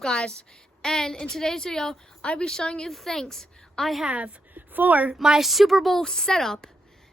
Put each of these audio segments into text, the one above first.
up, guys? And in today's video, I'll be showing you the things I have for my Super Bowl setup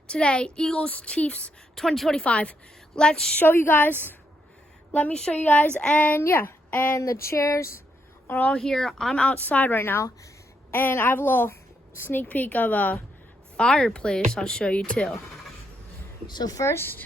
today, Eagles Chiefs 2025. Let's show you guys. Let me show you guys, and yeah, and the chairs are all here. I'm outside right now, and I have a little sneak peek of a fireplace I'll show you too. So first,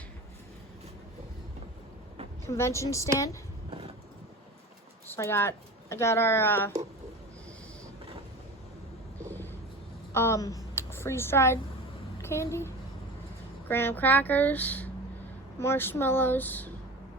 convention stand. So I got our freeze-dried candy, graham crackers, marshmallows,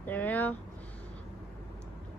there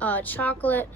we go, chocolate,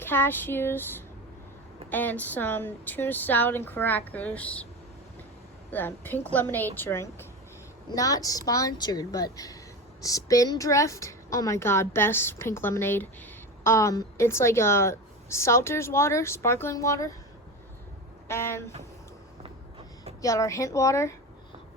cashews, and some tuna salad and crackers. Then pink lemonade drink, not sponsored, but Spindrift. Oh my god, best pink lemonade. It's like a Selters water, sparkling water. And got our Hint water.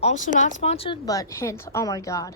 Also not sponsored, but Hint. Oh my god.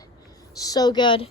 So good.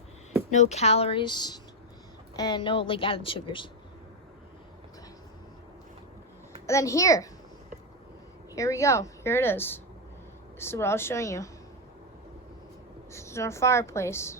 No calories. And no like added sugars. Okay. And then here we go. Here it is. This is what I was showing you. This is our fireplace.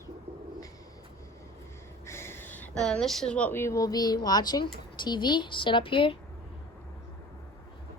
And this is what we will be watching. TV, sit up here.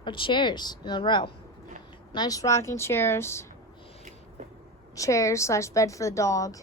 Our chairs in a row. Nice rocking chairs. Chairs/bed for the dog.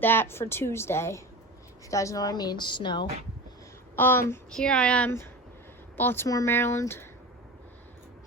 That for Tuesday. If you guys know what I mean, snow. Here I am, Baltimore, Maryland.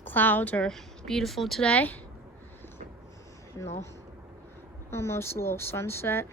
Clouds are beautiful today. Almost a little sunset.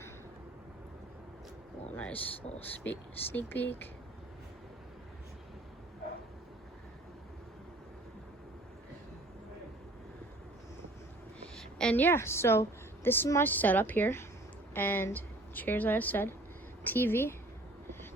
Nice little sneak peek. And yeah, so this is my setup here. And chairs, like I said. TV.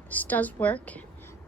This does work.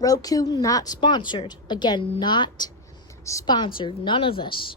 Roku, not sponsored. Again, not sponsored. None of this.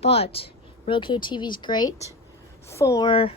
But Roku TV is great for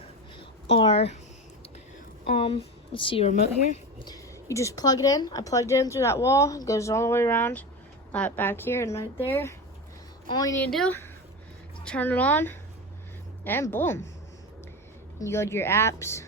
our let's see, remote here. You just plug it in. I plugged it in through that wall. It goes all the way around that back here and right there. All you need to do is turn it on, and boom. You go to your apps.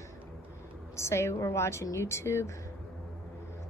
Say we're watching YouTube,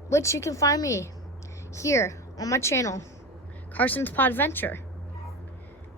which you can find me here on my channel, Carson's Podventure.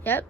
Yep.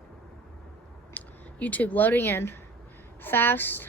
YouTube loading in. Fast,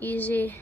easy.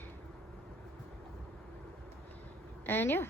And yeah.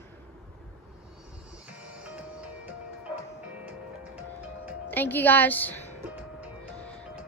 Thank you guys.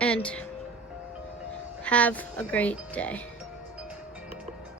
And have a great day.